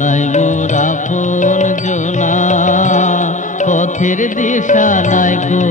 নাই মোর আপন জনা, পথের দিশা নাই গো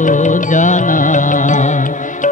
জানা।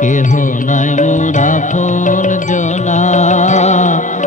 কেহ নাই মোর আপন জনা,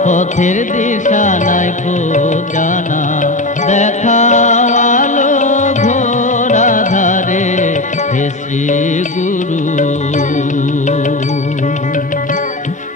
পথের দিশা নাই গো জানা। দেখালো ঘোর আধারে হে শ্রী গুরু,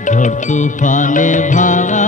ঝড় তুফানে ভাঙা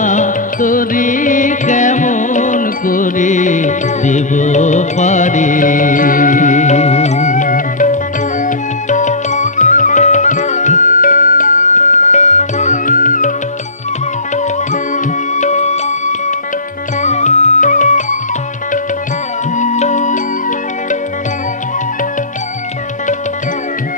তরি কেমন করে দেব পারি।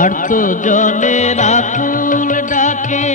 আর তো জনের আকুল ডাকে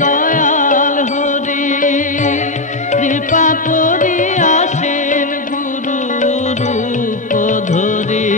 দয়াল হরি, কৃপা করি আসেন গুরু রূপ ধরি।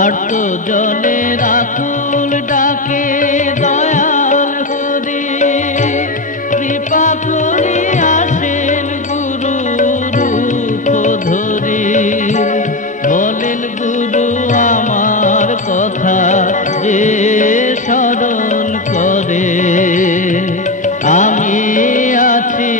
আর তো জনের আকুল ডাকে দয়াল হরি, কৃপা করি আসেন গুরু রূপ ধরি। বলেন গুরু আমার কথা যে স্মরণ করে, আমি আছি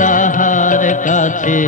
তাহার কাছে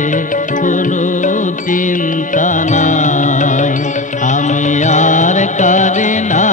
কোনো চিন্তা নাই। আমি আর কারে না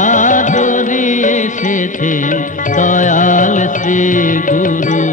ডরি এসেছেন দয়াল শ্রী গুরু।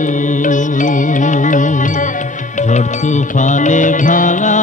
ঝড় তুফানে ভাঙা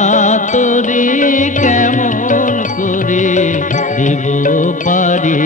তরি কেমন করে দেব পারি।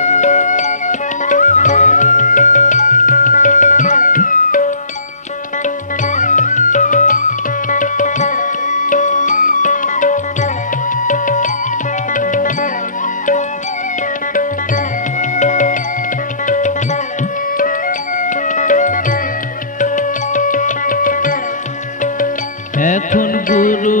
এখন গুরু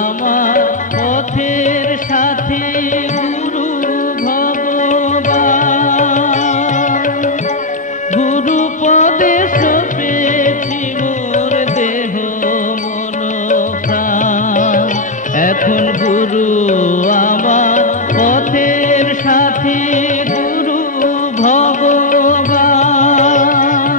আমার পথের সাথী, গুরু ভগবান। গুরু পদেশ পেয়েছি মোর দেহ মন প্রাণ। এখন গুরু আমার পথের সাথী, গুরু ভগবান।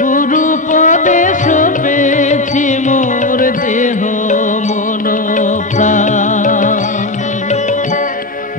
গুরু পদেশ পেয়েছি মোর দেহ মন প্রাণ।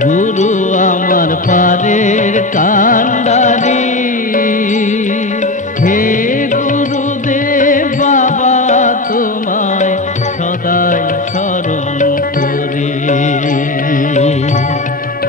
গুরু আমার পারের কান্ডারি, হে গুরুদেব বাবা তোমায় সদাই স্মরণ করি।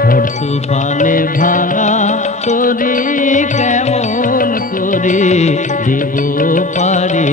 ঝড় তুফানে ভাঙা তরি কেমন করে দেব পারি।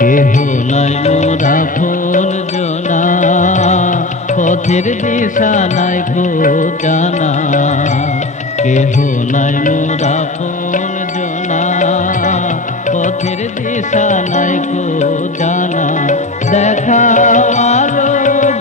কেহ নাই মোর আপন জনা, পথের দিশা নাই গো জানা। কেহ নাই মোর আপন জনা, পথের দিশা নাই গো জানা। দেখালো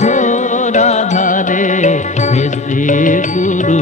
ঘোর আধারে হে শ্রী গুরু।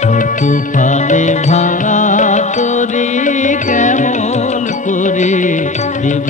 ঝড় তুফানে ভাঙা তরি কেমন করে দেব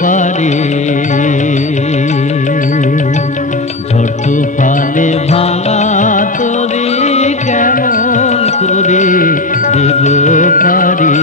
পারি। ঝড় তুফানে ভাঙা তরি কেমন করে দেব পারি।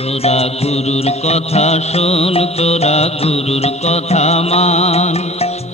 তোরা গুরুর কথা শোন, তোরা গুরুর কথা মান।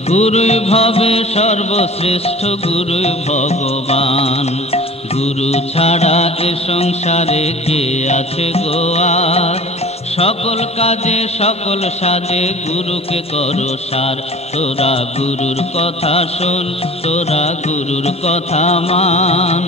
গুরুই ভবে সর্বশ্রেষ্ঠ, গুরুই ভগবান। গুরু ছাড়া এ সংসারে কে আছে গো আর? সকল কাজে সকল সাজে গুরুকে করো সার। তোরা গুরুর কথা শোন, তোরা গুরুর কথা মান।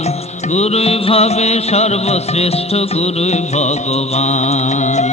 গুরুই ভবে সর্বশ্রেষ্ঠ, গুরুই ভগবান।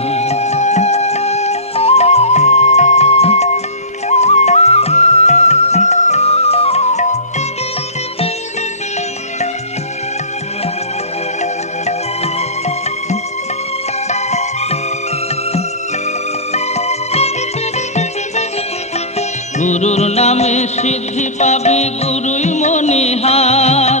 গুরুর নামে সিদ্ধি পাবি, গুরুই মনিহার।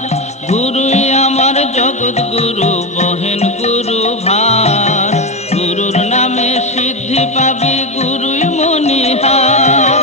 গুরুই আমার জগৎ গুরু, বহেন গুরু ভার। গুরুর নামে সিদ্ধি পাবি, গুরুই মনিহার।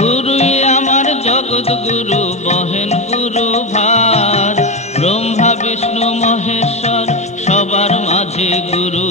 গুরুই আমার জগৎ গুরু, বহেন গুরু ভার। ব্রহ্মা বিষ্ণু মহেশ্বর সবার মাঝে গুরু।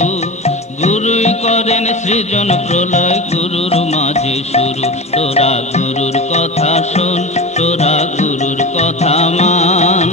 গুরুই করেন সৃজন প্রলয়, গুরুর মাঝে শুরু। তোরা গুরুর কথা শোন, তোরা গুরুর কথা মান।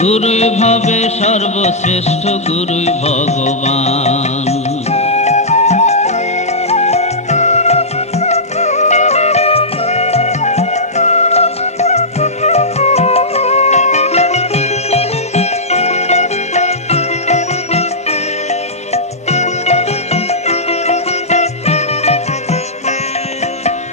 গুরুই ভবে সর্বশ্রেষ্ঠ, গুরুই ভগবান।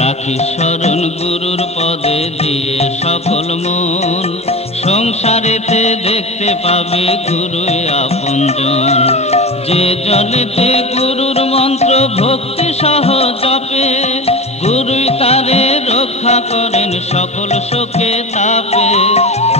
রাখি শরণ গুরুর পদে দিয়ে সকল মন। সংসারেতে দেখতে পাবে গুরুই আপনজন। যে জনেতে গুরুর মন্ত্র ভক্তি সহ জপে, গুরুই তারে রক্ষা করেন সকল শোকে তাপে।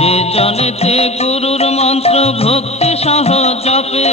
যে জনেতে গুরুর মন্ত্র ভক্তি সহ জপে,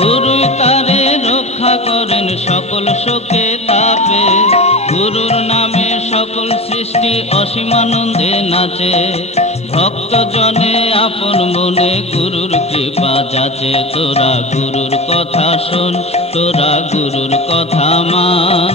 গুরুই তারে রক্ষা করেন সকল শোকে তাপে। গুরুর নামে সকল সৃষ্টি অসীম আনন্দে নাচে। ভক্ত জনে আপন মনে গুরুর কৃপা যাচে। তোরা গুরুর কথা শোন, তোরা গুরুর কথা মান।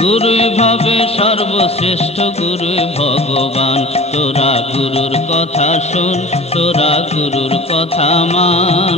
গুরুই ভবে সর্বশ্রেষ্ঠ, গুরুই ভগবান। তোরা গুরুর কথা শোন, তোরা গুরুর কথা মান।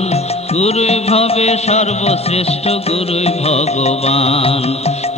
গুরুই ভবে সর্বশ্রেষ্ঠ, গুরুই ভগবান।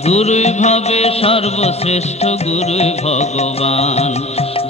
গুরুই ভবে সর্বশ্রেষ্ঠ, গুরুই ভগবান।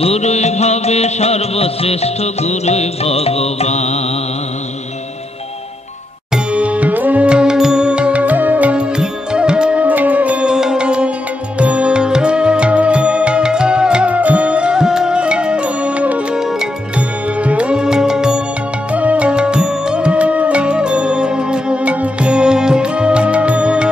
গুরুই ভবে সর্বশ্রেষ্ঠ, গুরুই ভগবান।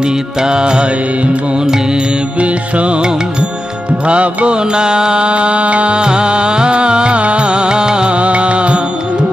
নিতাই মনে বিষম ভাবনা,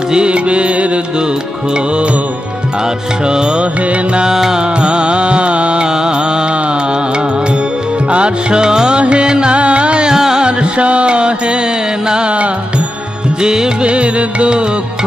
জীবের দুঃখ আর সহে না, আর সহে না, আর সহে না। জীবের দুঃখ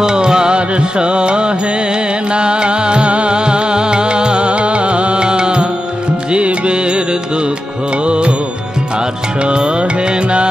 আর সহে না, জীবের দুঃখ আর সহে না।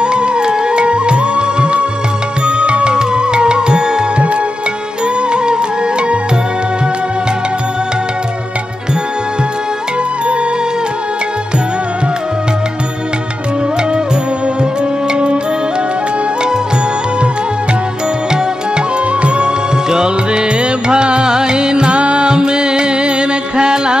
চল রে ভাই নামের খেলা,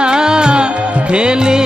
খেলি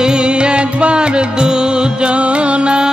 একবার দুজনা।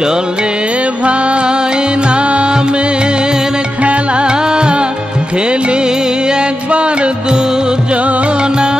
চল রে ভাই নামের খেলা, খেলি একবার দুজনা।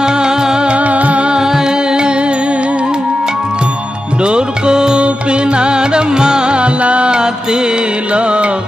ডোরকোপিনার মালা তিলক,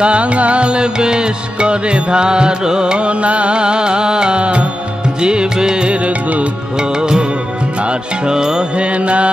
কাঙাল বেশ করে ধারণা। জীবের দুঃখ আর সহে না,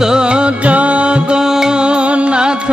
তো জগন্নাথ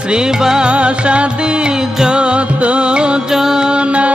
শ্রীবাসাদি যত জনা,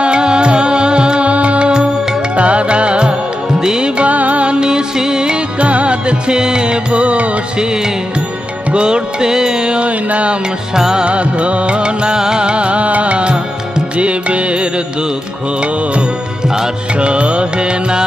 তারা দিবানিশি কাঁদছে বসে, করতে ওই নাম সাধনা। জীবের দুঃখ আর সহে না,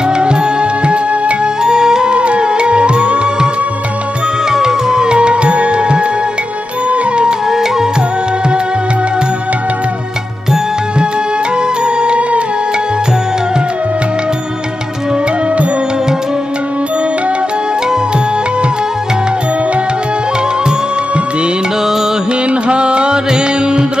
দিনহীন হরেন্দ্র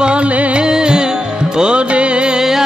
বলে, ওরে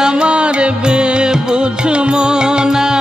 আমার বেবুঝ মনা।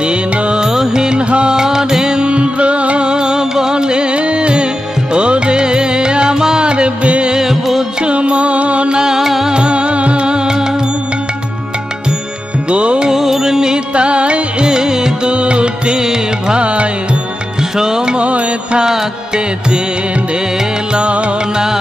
দিনহীন হরেন্দ্র বলে, ওরে আমার বেবুঝ মনা। গৌর নিতাই এই দুটি ভাই সময় থাকতে জেনে লও না।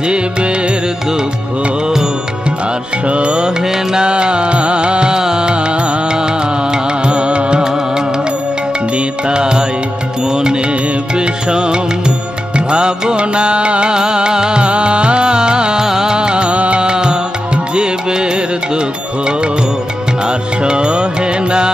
জীবের দুঃখ আর সহে না, নিতাই মনে বিষম ভাবনা। জীবের দুঃখ আর সহে না,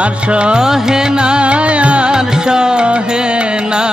আর সহে না, আর সহে না।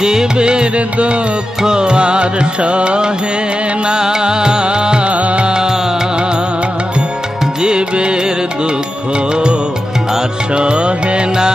জীবের দুঃখ আর সহে না, জীবের দুঃখ আর সহে না।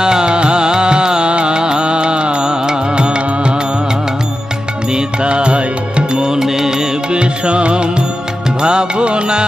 নিতাই মনে বিষম ভাবনা।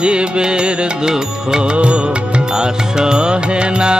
জীবের দুঃখ আর সহে না,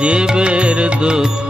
জীবের দুঃখ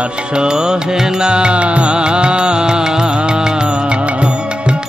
আর সহে না,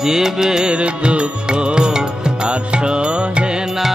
জীবের দুঃখ আর সহে না।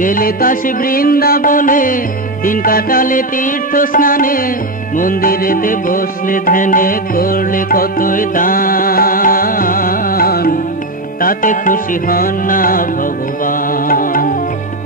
গেলে কাশী বৃন্দাবনে, দিন কাটালে তীর্থ স্নানে, মন্দিরেতে বসলে ধ্যানে, করলে কতই দান। তাতে খুশি হন না ভগবান,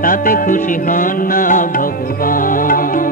তাতে খুশি হন না ভগবান।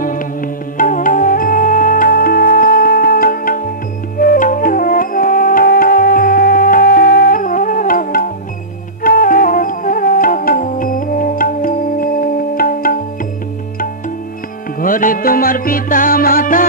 ঘরে তোমার পিতা মাতা,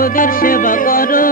ওদের সেবা করো।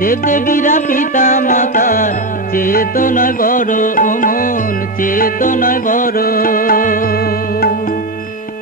দেবদেবীরা পিতা মাতার চেতনায় বড়, মন চেতনায় বড়।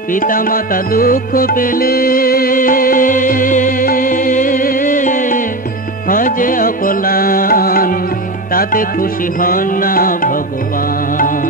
পিতা মাতা দুঃখ পেলে হয় যে অকলান, তাতে খুশি হন না ভগবান,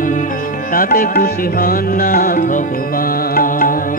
তাতে খুশি হন না ভগবান।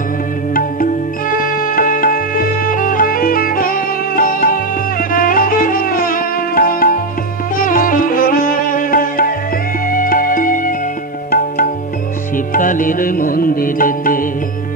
শিবকালীর মন্দিরেতে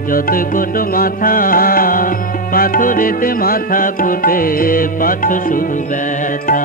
যত কোট মাথা, পাথরেতে মাথা কুটে পাথ শুধু ব্যথা।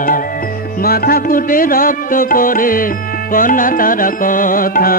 মাথা কুটে রক্ত পড়ে, কন্যা তারা কথা,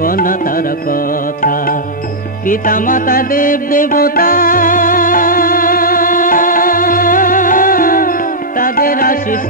কন্যা তারা কথা। পিতা মাতা দেব দেবতা, তাদের আশিস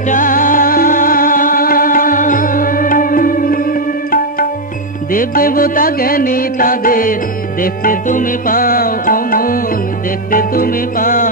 দেব দেবতা জ্ঞানী তাদের দেখতে তুমি পাও অমন, দেখতে তুমি পাও।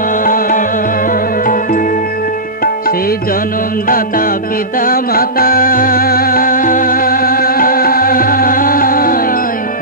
সেই জনমদাতা পিতা মাতা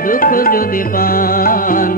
দুঃখ যদি পান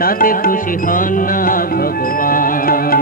তাতে খুশি হন না ভগবান,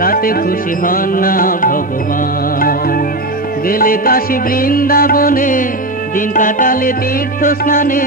তাতে খুশি হন না ভগবান। গেলে কাশী বৃন্দাবনে, দিন কাটালে তীর্থ স্নানে,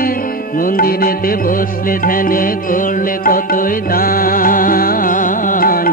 মন্দিরেতে বসলে ধ্যানে করলে কতই দান,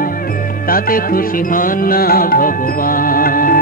তাতে খুশি হন না ভগবান,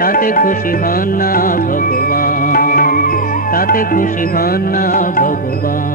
তাতে খুশি হন না ভগবান, তাতে খুশি হন না ভগবান।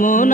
মন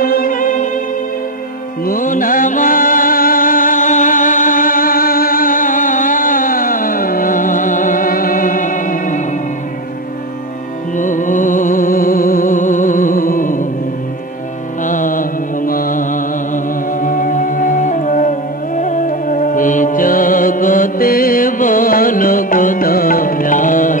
জগতে বল গো দয়াল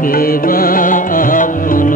কে বা আপন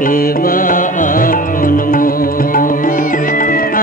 কে বা আপন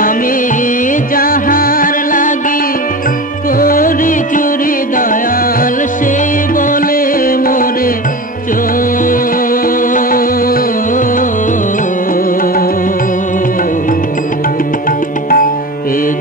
আমি যাহার লাগি করি চুরি দয়াল সে বলে মোরে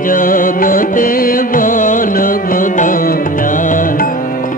জগতে বল গো দয়াল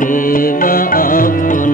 কে বা আপন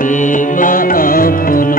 কে বা আপন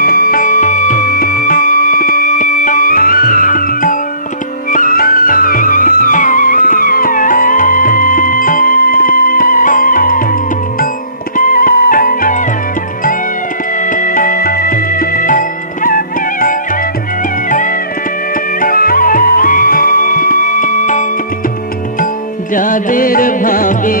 যাদের ভাবে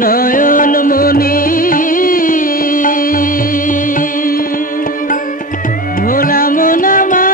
নয়ন মনি ভোলা মনামা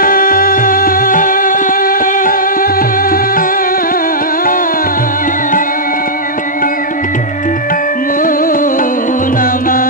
মনামা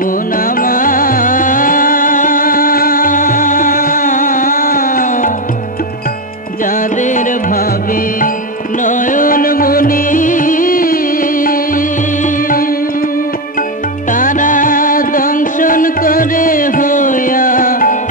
মনামা যাদের ভাবে নয়ন মনি তারা দংশন করে হইয়া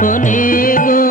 হনে গো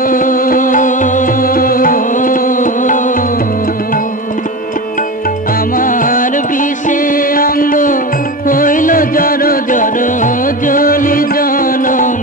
আমার বিষে অঙ্গ হইল জর জর জলি জনম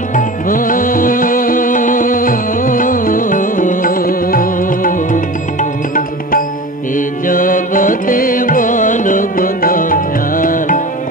জগতে বল গো দয়াল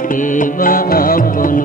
কে বা আপন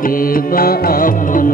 কে বা আপন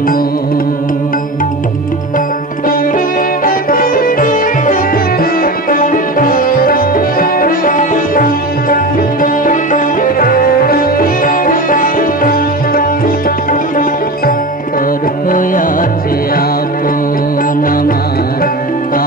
আছে আপন আমার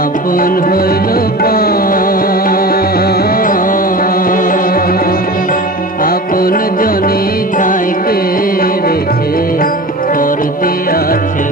আপন হইল আপন জনি থাইকে রেখে করতে আছে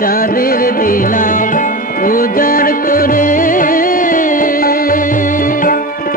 যাদের দিলাম উজাড় করে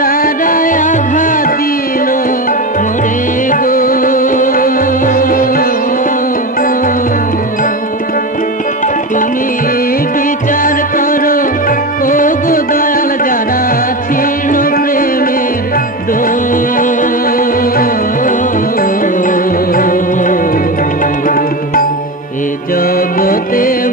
তারা আঘাত দিল মরে গো তুমি বিচার করো ও গো দয়াল যারা ছিল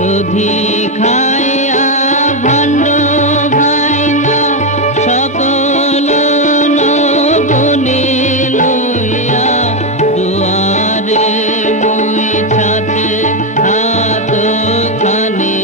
দুধি খাইয়া ভাণ্ড ভাইঙ্গা সকল নবনে লইয়া দুয়ারে মুই ছাতে হাত খানি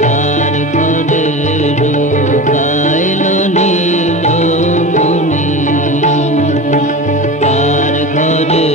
তার ঘরে লুকাইল নীল মনি তার ঘরে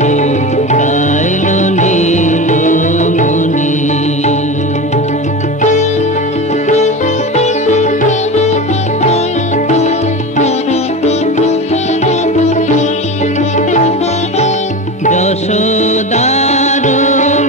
লুকাইল নীল মনি যশোদার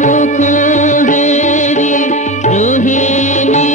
মুখ হেরি রোহিণী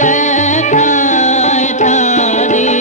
দেখায় তারি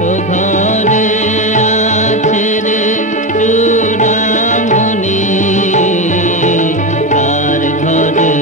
ও ঘরে আছে রে চূড়ামণি তার ঘরে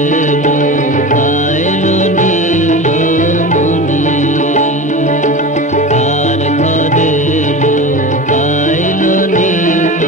লুকাইল নীল মনি তার ঘরে লুকাইল নীল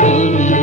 মনি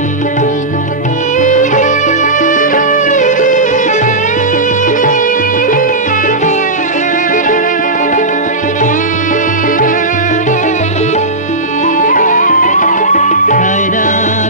ছাইরা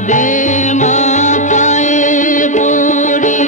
দে মা পায়ে পড়ি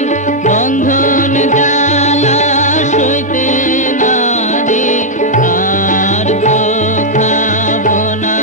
বন্ধন জ্বালা সইতে নারে আর তো খাবো না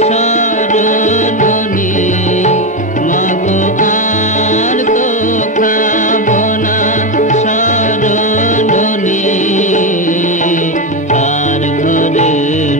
শরণনি মাগো আর তো খাবো না শরণনি আর ঘরে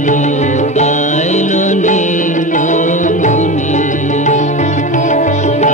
লুকাইল নীল মনি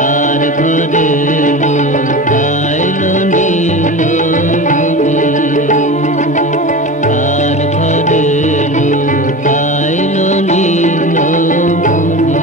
আর ঘরে লুকাইল নীল মনি আর ঘরে লুকাইল নীল মনি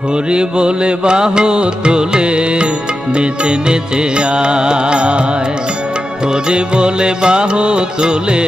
হরি বলে বাহু তুলে নেচে নেচে আয় হরি বলে বাহু তুলে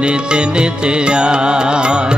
নেচে নেচে আয়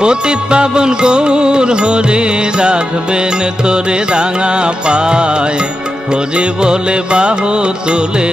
পতিত পাবন গৌর হরি রাখবেন তোরে রাঙা পায় হরি বলে বাহু তুলে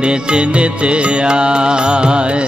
নেচে নেচে আয়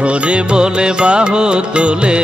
হরি বলে বাহু তুলে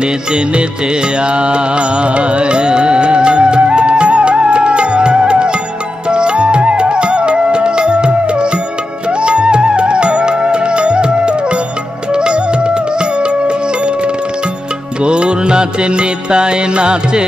নেচে নেচে আয় গৌর নাচে নিতাই নাচে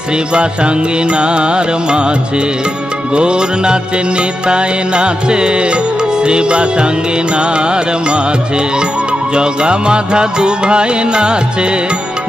শ্রীবাসাঙ্গিনার মাঝে গৌর নাচে নিতাই নাচে শ্রীবাসাঙ্গিনার মাঝে জগা মাধা দুভাই নাচে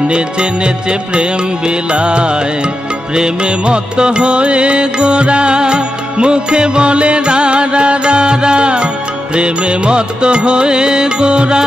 নেচে নেচে প্রেম বিলায় প্রেমে মত্ত হয়ে গোরা মুখে বলে রারা রারা প্রেমে মত্ত হয়ে গোরা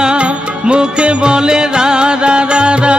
মুখে বলে রারা রারা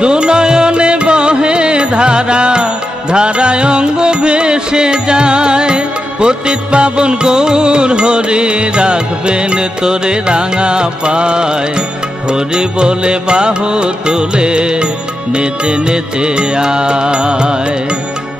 দুনয়নে বহে ধারা ধারায় অঙ্গ ভেসে যায় পতিত পাবন গৌর হরি রাখবেন তোরে রাঙা পায় হরি বলে বাহু তুলে নেচে নেচে আয়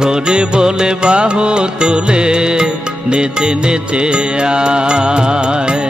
হরি বলে বাহু তুলে নেচে নেচে আয়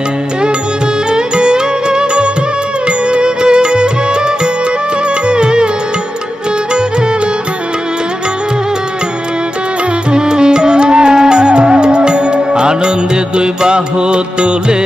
আনন্দে দুই বাহু তুলে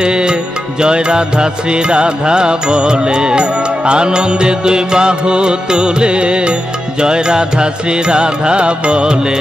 জয় রাধা শ্রী রাধা বলে আনন্দে দুই বাহু তুলে জয় রাধা শ্রী রাধা বলে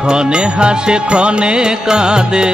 ক্ষণে হাসে ক্ষণে কাঁদে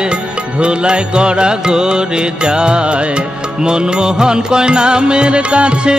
ধুলায় গড়া গড়ে যায় মনমোহন কয় নামের কাছে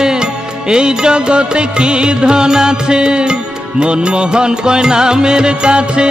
এই জগতে কি ধন আছে মনমোহন কয় নামের কাছে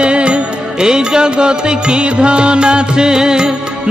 এই জগতে কি ধন আছে,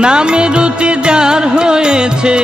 নামে রুচি যার হয়েছে,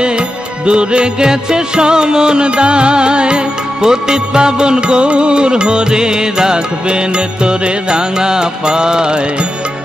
দূরে গেছে সমন দায়। পতিত পাবন গৌর হরে রাখবেন তোরে রাঙা পায়।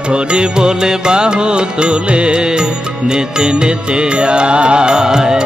হরি বলে বাহু তুলে নেচে নেচে আয়।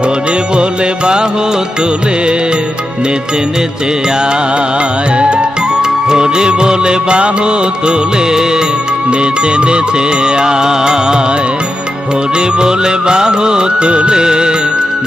হরি বলে বাহু তুলে নেচে নেচে আয়। হরি বলে বাহু তুলে নেচে নেচে আয়। হরি বলে বাহু তুলে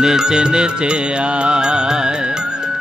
নেচে নেচে আয়।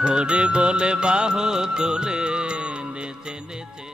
হরি বলে বাহু তুলে নেচে নেচে।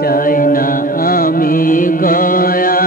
চাই না আমি গয়া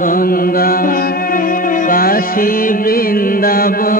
গঙ্গা কাশী বৃন্দাবন,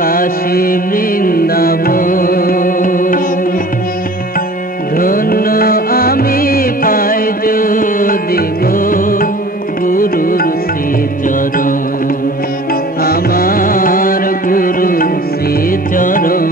কাশী বৃন্দাবন। ধন্য আমি পাই যদি গো গুরুর শ্রীচরণ, আমার গুরুর শ্রীচরণ।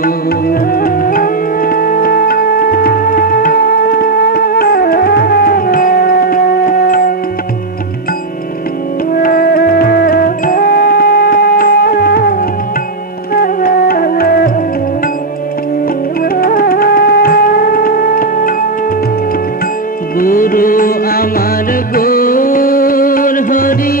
গুরু আমার গৌর হরি,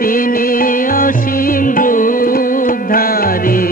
তিনি অসীম রূপধারী।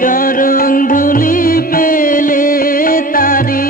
চরণ ধুলি পেলে তারি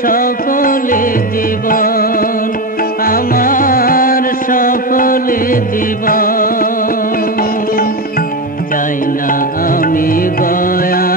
সফলে জীবন, আমার সফলে জীবন। চাই না আমি গয়া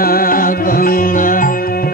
গঙ্গা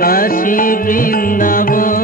কাশী বৃন্দাবন,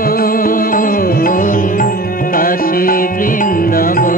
কাশী বৃন্দাবন।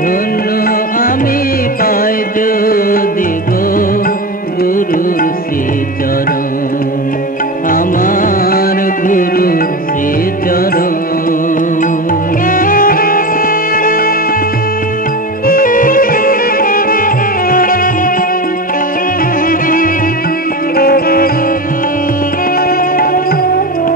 ধন্য আমি পাই যদি গো গুরুর শ্রীচরণ, আমার গুরুর শ্রীচরণ।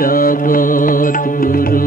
জগৎ গুরু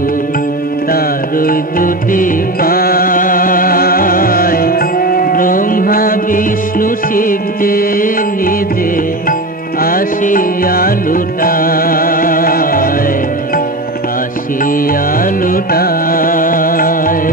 তারই দুটি পায়, ব্রহ্মা বিষ্ণু শিব যে নিজে আসিয়া লুটায়, আসিয়া লুটায়।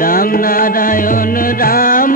রাম নারায়ণ রাম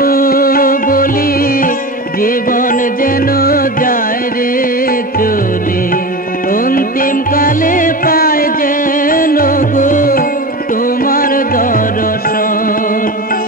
বলি জীবন যেন যায় রে চলে, অন্তিম কালে পায় যেন গো তোমার দর্শন,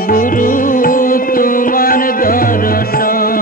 গুরু তোমার দর্শন।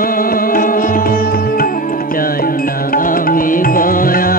চাই না আমি গয়া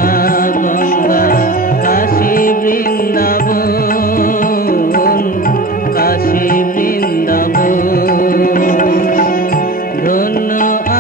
গঙ্গা কাশী বৃন্দাবন, কাশী বৃন্দাবন। ধন্য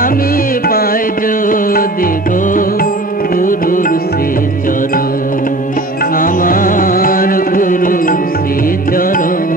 আমি পাই যদি গো গুরুর শ্রীচরণ, আমার গুরুর শ্রীচরণ।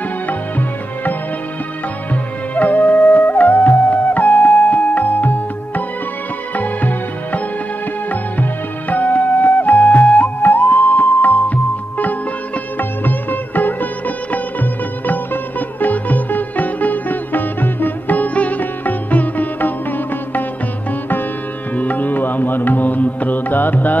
আমার মন্ত্রদাতা,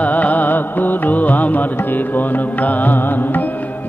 গুরু আমার জীবন প্রাণ।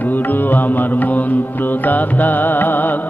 গুরু আমার মন্ত্রদাতা,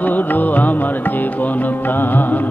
গুরু আমার জীবন প্রাণ।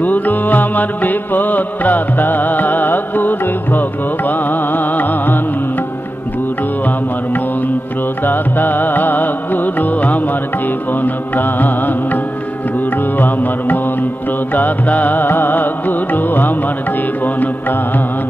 গুরু আমার বিপত্রাতা, গুরু ভগবান। গুরু আমার মন্ত্রদাতা, গুরু আমার জীবন প্রাণ। গুরু আমার মন্ত্রদাতা, গুরু আমার জীবন প্রাণ।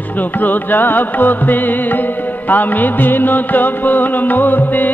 বিষ্ণু প্রজাপতি আমি দীন চপল মতি।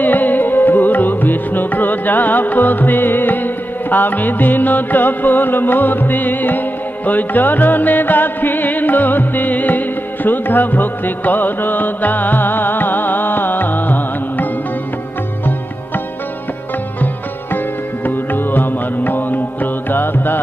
গুরু বিষ্ণু প্রজাপতি আমি দীন চপল মতি। ওই চরণে রাখি নতি সুধা ভক্তি কর দান। গুরু আমার মন্ত্র দাতা,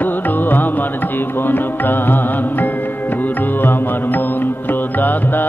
গুরু আমার জীবন প্রাণ। গুরু আমার মন্ত্র দাতা,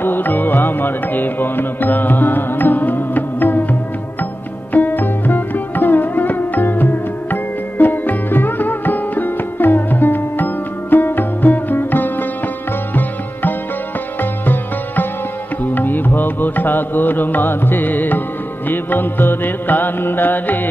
গুরু আমার জীবন প্রাণ। তুমি ভব সাগর মাঝে জীবন্তরের কান্ডারে,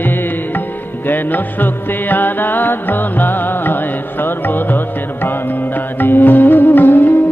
জ্ঞান শক্তি আরাধনায় সর্বরসের ভান্ডারে।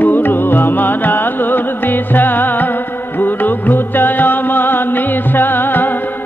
গুরু আমার আলোর দিশা, গুরু ঘুচায় আমার নিশা।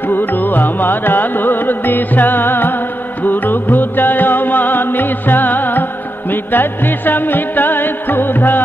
গুরু আমার আলোর দিশা, গুরু ঘুচায় আমার নিশা। মিটায় তৃষা মিটায় ক্ষুধা,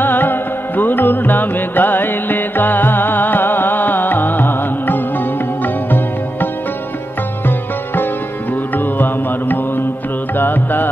গুরুর নামে গাইলে গান। গুরু আমার মন্ত্র দাতা,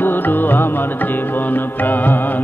গুরু আমার জীবন প্রাণ।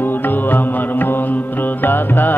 গুরু আমার মন্ত্র দাতা,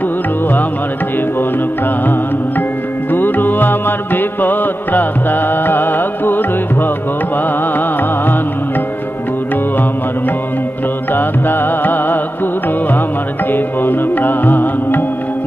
গুরু আমার জীবন প্রাণ। গুরু আমার বিপদ ত্রাতা, গুরুই ভগবান। গুরু আমার মন্ত্র দাতা, গুরু আমার জীবন প্রাণ।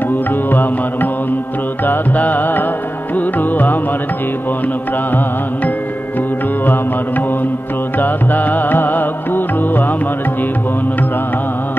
গুরু আমার মন্ত্র দাতা, গুরু আমার জীবন প্রাণ। গুরু আমার মন্ত্র দাতা, গুরু আমার জীবন প্রাণ।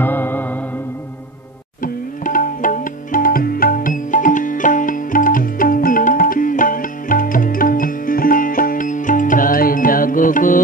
জয় জাগো গো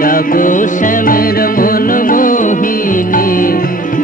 জাগো শ্যামের মন মোহিনী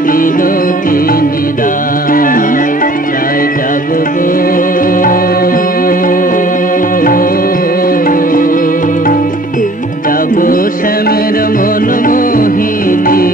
বিনোদিনী রায়। জয় জাগো গো জাগো শ্যামের মন মোহিনী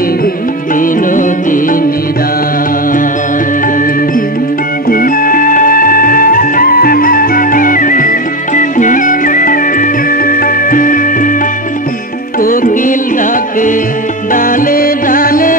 বিনোদিনী রায়। কোকিল ডাকে ডালে ডালে,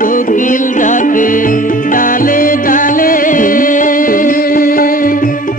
কোকিল ডাকে ডালে ডালে।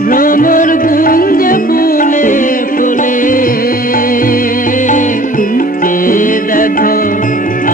ভ্রমর গুঞ্জে ফুলে ফুলে, যে দেখো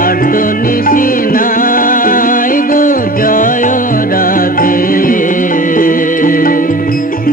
আর্ত নিশি নাই গো জয় রাধে।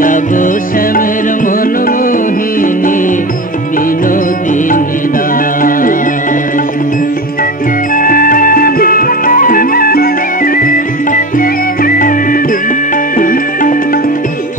জাগো শ্যামের মন মোহিনী বিনোদিনী রায়।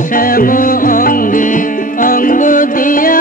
শ্যাম অঙ্গে অঙ্গ দিয়া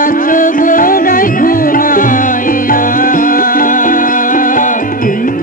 আছো গোড়ায় ঘুমাইয়া।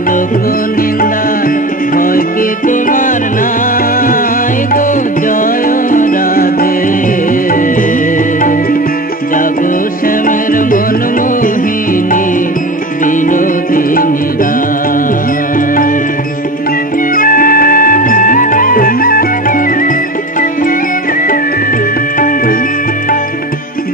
লোক নিন্দার ভয় কি তোমার নাই গো জয় রাধে। জাগো শ্যামের মন মোহিনী বিনোদিনী রায়।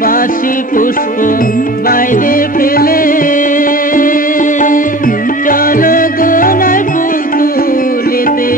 বাসি পুষ্প বাইরে ফেলে, চলো গোনায় ফুল তুলিতে।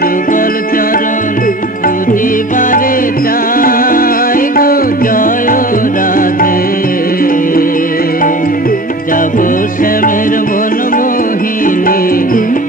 যুগল চরণ বুঝিবারে চাই গো জয় রাধে। যাবো শ্যামের মন মোহিনী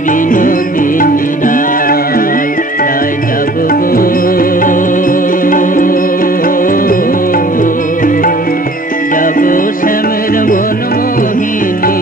বিনোদিনী রায়। রায় যাবো গো যাবো শ্যামের মন মোহিনী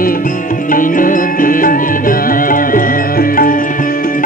বিনোদিনী রায়।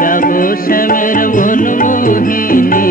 যাবো শ্যামের মন মোহিনী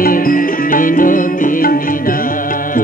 বিনোদিনী রায়।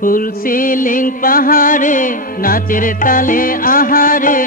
ফুল সিলিং পাহাড়ে নাচের তালে আহারে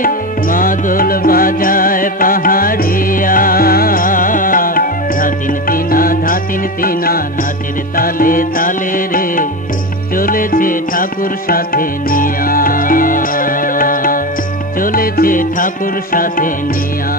মাদল বাজায় পাহাড়িয়া। ধাতিন তিনা নাচের তালে তালে রে চলেছে ঠাকুর সাথে নিয়া, চলেছে ঠাকুর সাথে নিয়া।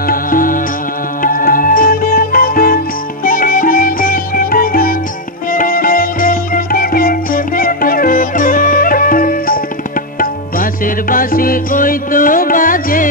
বাঁশের বাঁশি ওই তো বাজে,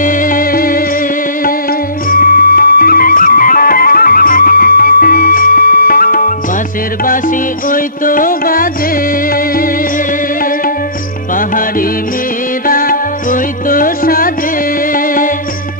বাঁশের বাঁশি ওই তো বাজে, পাহাড়ি মেয়েরা ওই তো সাজে,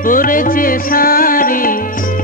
পরেছে শাড়ি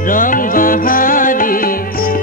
রং বাহারি,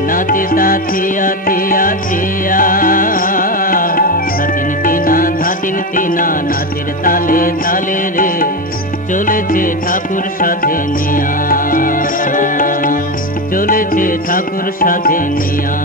নাচে তা থিয়া থিয়া থিয়া। ধাতিন তিনা নাচের তালে তালে রে চলেছে ঠাকুর সাথে নিয়া, চলেছে ঠাকুর সাথে নিয়া।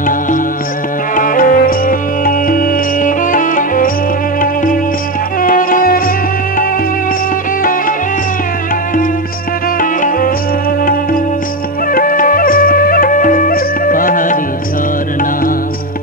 পাহাড়ি ঝর্ণা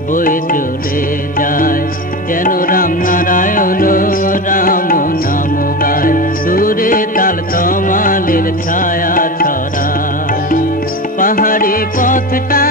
বয়ে চলে যায় যেন রাম নারায়ণ রাম নাম গায়, দূরে তাল তমালের ছায়া ছড়ায়। পাহাড়ি পথটা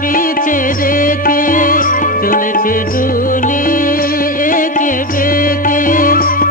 পিছে রেখে চলেছে ডুলি একে বেঁকে,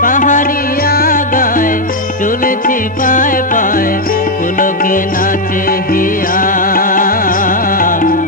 পাহাড়ি আগায় চলেছে পায় পায় পুলকে নাচে হিয়া।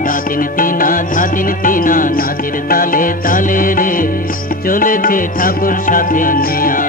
ধাতিন তিনা নাচের তালে তালে রে চলেছে ঠাকুর সাথে নিয়া,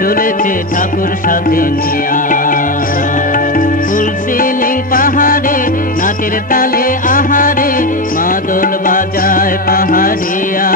চলেছে ঠাকুর সাথে নিয়া। ফুল সিলিং পাহাড়ে নাচের তালে আহারে মাদল বাজায় পাহাড়িয়া।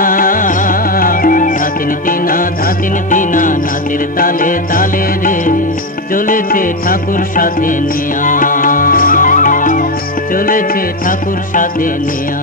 ধাতিন তিনা নাচের তালে তালে রে চলেছে ঠাকুর সাথে নিয়া, চলেছে ঠাকুর সাথে নিয়া।